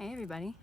Hey everybody.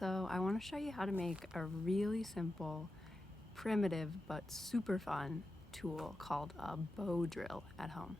So I want to show you how to make a really simple, primitive, but super fun tool called a bow drill at home.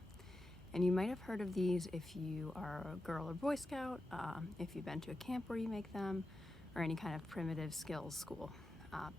And you might have heard of these if you are a Girl or Boy Scout, if you've been to a camp where you make them, or any kind of primitive skills school,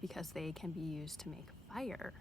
because they can be used to make fire.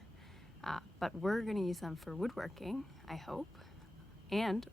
But we're going to use them for woodworking, I hope,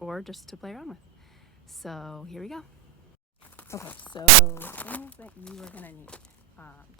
or just to play around with. So here we go. Okay, so things that you are going to need: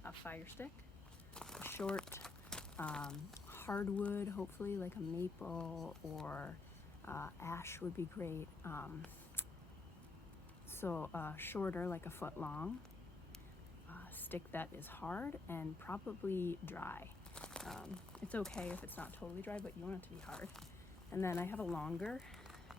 a fire stick, a short hardwood, hopefully like a maple or ash would be great. Shorter, like a foot long, stick that is hard and probably dry. It's okay if it's not totally dry, but you want it to be hard. And then I have a longer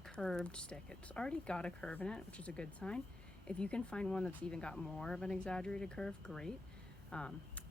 curved stick. It's already got a curve in it, which is a good sign. If you can find one that's even got more of an exaggerated curve, great.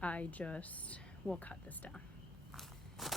I just will cut this down.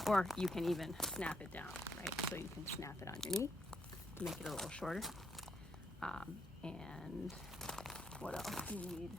Or you can even snap it down, right? So you can snap it underneath, make it a little shorter. And what else? You need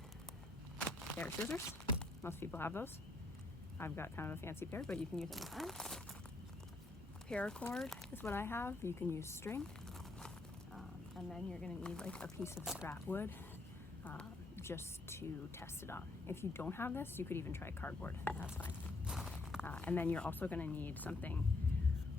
a pair of scissors. Most people have those. I've got kind of a fancy pair, but you can use any kind. Paracord is what I have. You can use string. And then you're going to need like a piece of scrap wood just to test it on. If you don't have this, you could even try cardboard. That's fine. And then you're also going to need something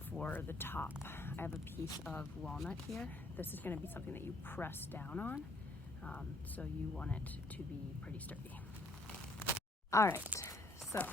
for the top. I have a piece of walnut here. This is going to be something that you press down on. So you want it to be pretty sturdy. All right, so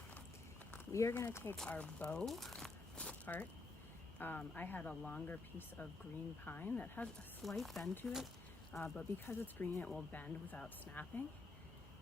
we are going to take our bow part. I had a longer piece of green pine that has a slight bend to it, but because it's green, it will bend without snapping.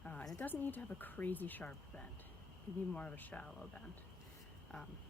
And it doesn't need to have a crazy sharp bend. It can be more of a shallow bend.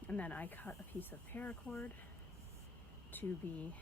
And then I cut a piece of paracord to be,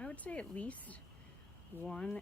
I would say, at least 1.5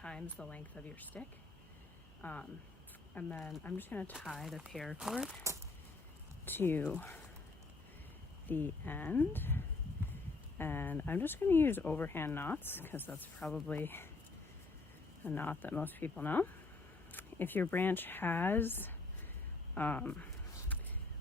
times the length of your stick. And then I'm just going to tie the paracord to the end, and I'm just going to use overhand knots because that's probably a knot that most people know. If your branch has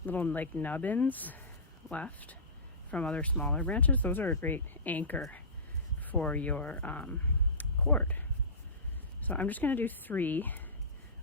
little like nubbins left from other smaller branches, those are a great anchor for your cord. So I'm just going to do 3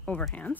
overhands.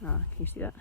Can you see that?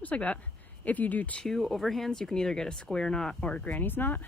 Just like that. If you do 2 overhands, you can either get a square knot or a granny's knot.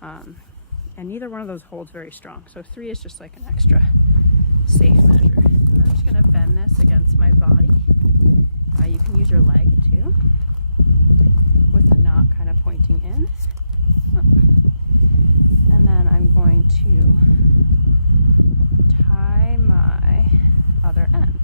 And neither one of those holds very strong. So 3 is just like an extra safe measure. And I'm just gonna bend this against my body. You can use your leg too, with the knot kind of pointing in. And then I'm going to tie my other end.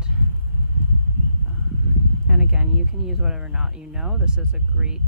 And again, you can use whatever knot you know. This is a great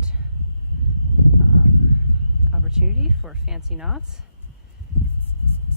opportunity for fancy knots.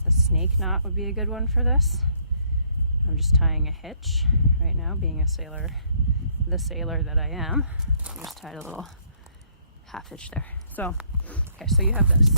A snake knot would be a good one for this. I'm just tying a hitch right now, being a sailor, the sailor that I am. I just tied a little half hitch there. So, okay, so you have this.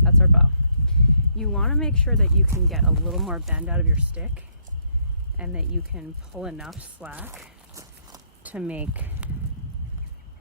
That's our bow. You want to make sure that you can get a little more bend out of your stick and that you can pull enough slack to make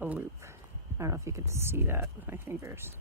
a loop. I don't know if you can see that with my fingers,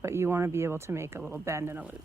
but you want to be able to make a little bend and a loop.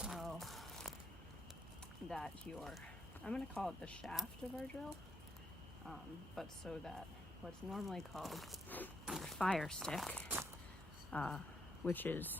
So that I'm going to call it the shaft of our drill, but so that what's normally called your fire stick, which is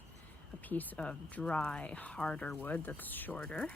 a piece of dry, harder wood that's shorter,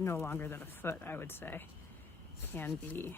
no longer than a foot, I would say, can be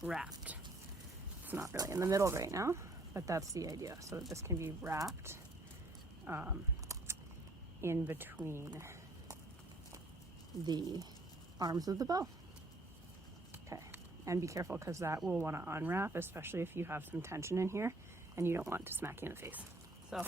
wrapped. It's not really in the middle right now, but that's the idea. So that this can be wrapped in between the arms of the bow. Okay, and be careful because that will want to unwrap, especially if you have some tension in here and you don't want it to smack you in the face. So,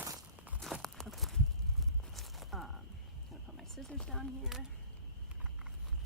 okay. Scissors down here.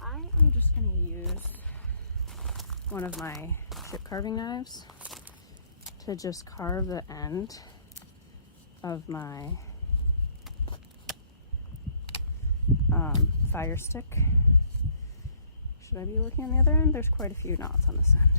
I am just going to use one of my chip carving knives to just carve the end of my fire stick. Should I be looking on the other end? There's quite a few knots on this end.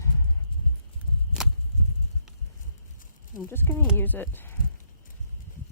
I'm just going to use it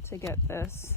to get this.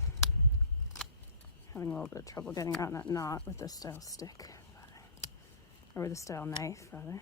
Having a little bit of trouble getting around that knot with this style stick, or with a style knife rather.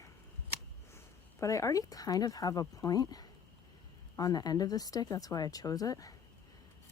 But I already kind of have a point on the end of the stick, that's why I chose it.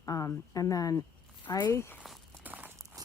And then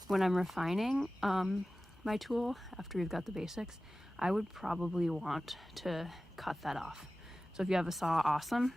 when I'm refining my tool, after we've got the basics, I would probably want to cut that off. So if you have a saw, awesome.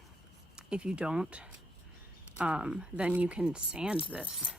If you don't, then you can sand this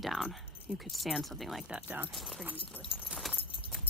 down. You could sand something like that down pretty easily.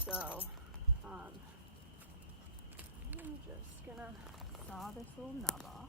So I'm just gonna saw this little nub off.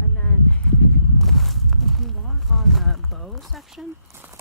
And then if you want on the bow section,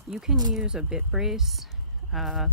you can use a bit brace,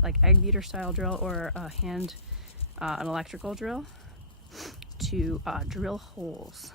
like egg beater style drill, or an electrical drill to drill holes.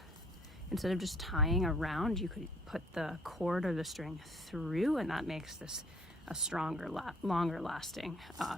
Instead of just tying around, you could put the cord or the string through, and that makes this a stronger, longer lasting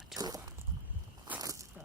tool. So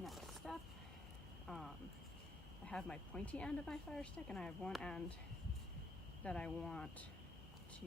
next step, I have my pointy end of my fire stick, and I have one end that I want to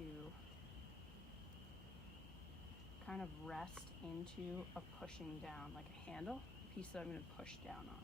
kind of rest into a pushing down, like a handle, a piece that I'm going to push down on.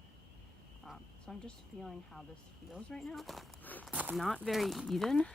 So I'm just feeling how this feels right now. Not very even.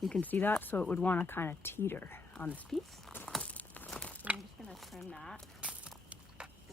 You can see that, so it would want to kind of teeter on this piece. So I'm just going to trim that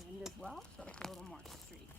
end as well, so it's a little more straight.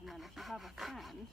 And then if you have a friend,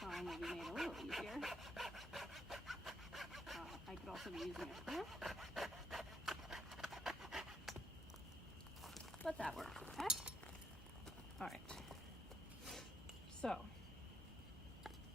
sawing will be made a little easier. I could also be using a clamp, but that works, okay? All right, so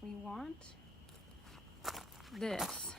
we want this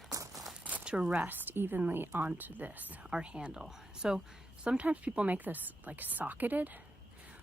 to rest evenly onto this, our handle. So sometimes people make this like socketed.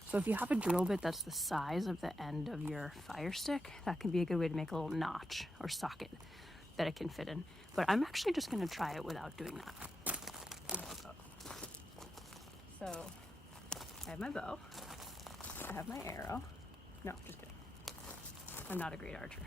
So if you have a drill bit that's the size of the end of your fire stick, that can be a good way to make a little notch or socket that it can fit in. But I'm actually just going to try it without doing that. So I have my bow, I have my arrow. No, just kidding. I'm not a great archer.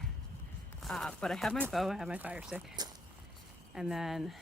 But I have my bow, I have my fire stick, and then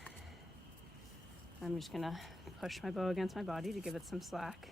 I'm just going to push my bow against my body to give it some slack.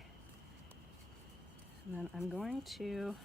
And then I'm going to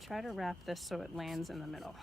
try to wrap this so it lands in the middle.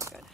Good.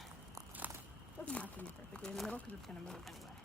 Doesn't have to be perfectly in the middle because it's going to move anyway.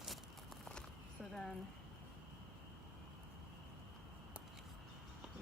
So then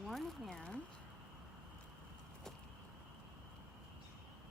one hand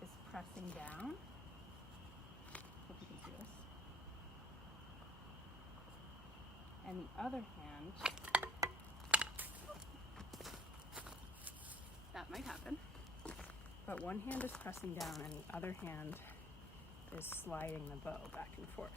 is pressing down. Hope you can see this. And the other hand, that might happen, but one hand is pressing down and the other hand is sliding the bow back and forth.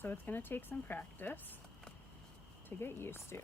So it's going to take some practice to get used to.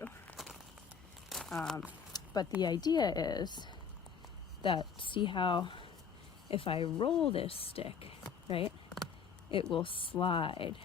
But the idea is that, see how if I roll this stick, right, it will slide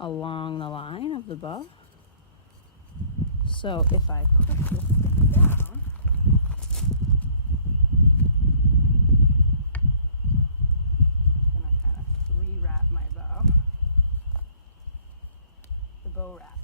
along the line of the bow. So if I push this stick down, I'm going to kind of re-wrap my bow, the bow wrap.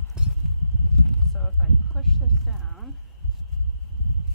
So if I push this down,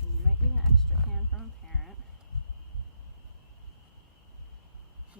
and you might need an extra hand from a parent.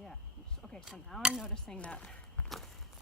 Yeah, okay, so now I'm noticing that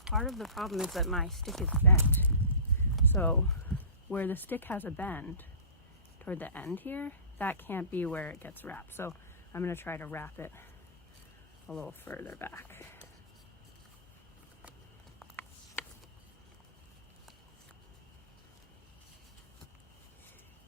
part of the problem is that my stick is bent. So where the stick has a bend toward the end here, that can't be where it gets wrapped. So I'm going to try to wrap it a little further back.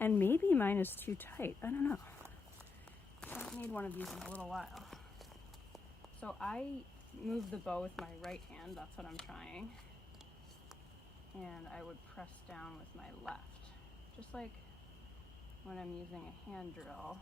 And maybe mine is too tight. I don't know. I haven't made one of these in a little while. So I move the bow with my right hand, that's what I'm trying. And I would press down with my left. Just like when I'm using a hand drill,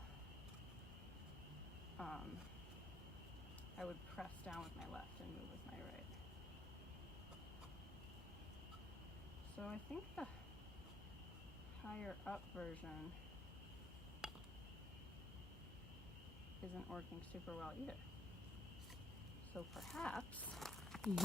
I would press down with my left and move with my right. So I think the higher up version isn't working super well either. So perhaps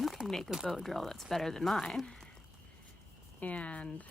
you can make a bow drill that's better than mine. And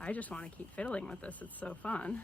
I just want to keep fiddling with this, it's so fun.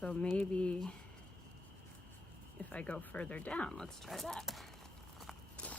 So maybe if I go further down, let's try that.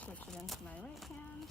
Switch it into my right hand.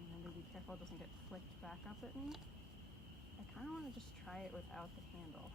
Remember, be careful it doesn't get flicked back up at me. I kind of want to just try it without the handle.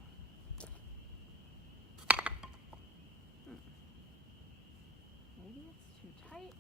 Maybe it's too tight.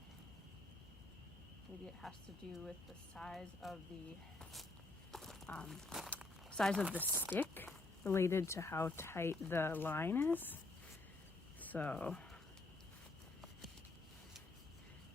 Maybe it has to do with the size of the stick related to how tight the line is. So,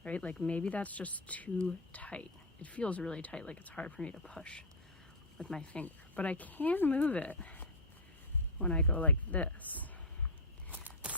right, like maybe that's just too tight. It feels really tight, like it's hard for me to push with my finger, but I can move it when I go like this.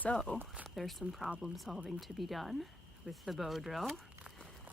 So there's some problem solving to be done with the bow drill.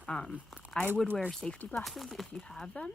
I would wear safety glasses if you have them,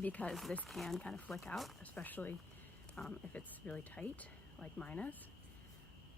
because this can kind of flick out, especially if it's really tight like mine is.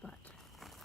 But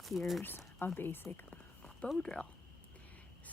here's a basic bow drill.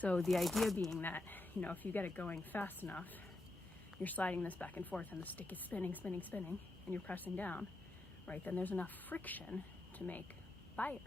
So the idea being that, you know, if you get it going fast enough, you're sliding this back and forth and the stick is spinning, spinning, spinning, and you're pressing down, right? Then there's enough friction to make fire.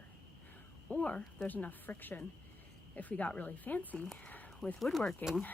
Or there's enough friction, if we got really fancy with woodworking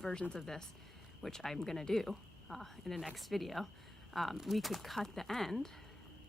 versions of this, which I'm gonna do in the next video, we could cut the end,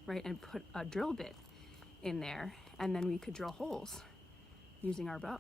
right, and put a drill bit in there, and then we could drill holes using our bow.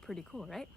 Pretty cool, right?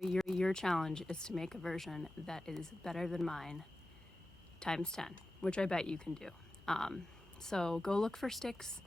Your challenge is to make a version that is better than mine times 10, which I bet you can do. So go look for sticks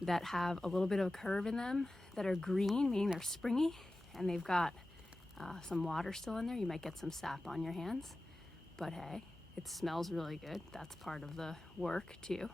that have a little bit of a curve in them, that are green, meaning they're springy, and they've got some water still in there. You might get some sap on your hands, but hey, it smells really good. That's part of the work too.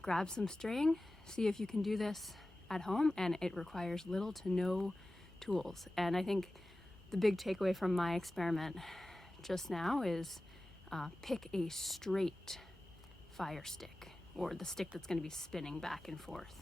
Grab some string, see if you can do this at home, and it requires little to no tools. And I think the big takeaway from my experiment just now is pick a straight fire stick, or the stick that's going to be spinning back and forth.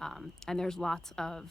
And there's lots of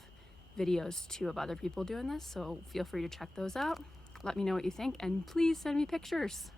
videos too of other people doing this, so feel free to check those out. Let me know what you think, and please send me pictures.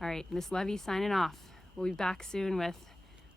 All right, Miss Levy signing off. We'll be back soon with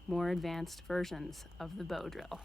more advanced versions of the bow drill.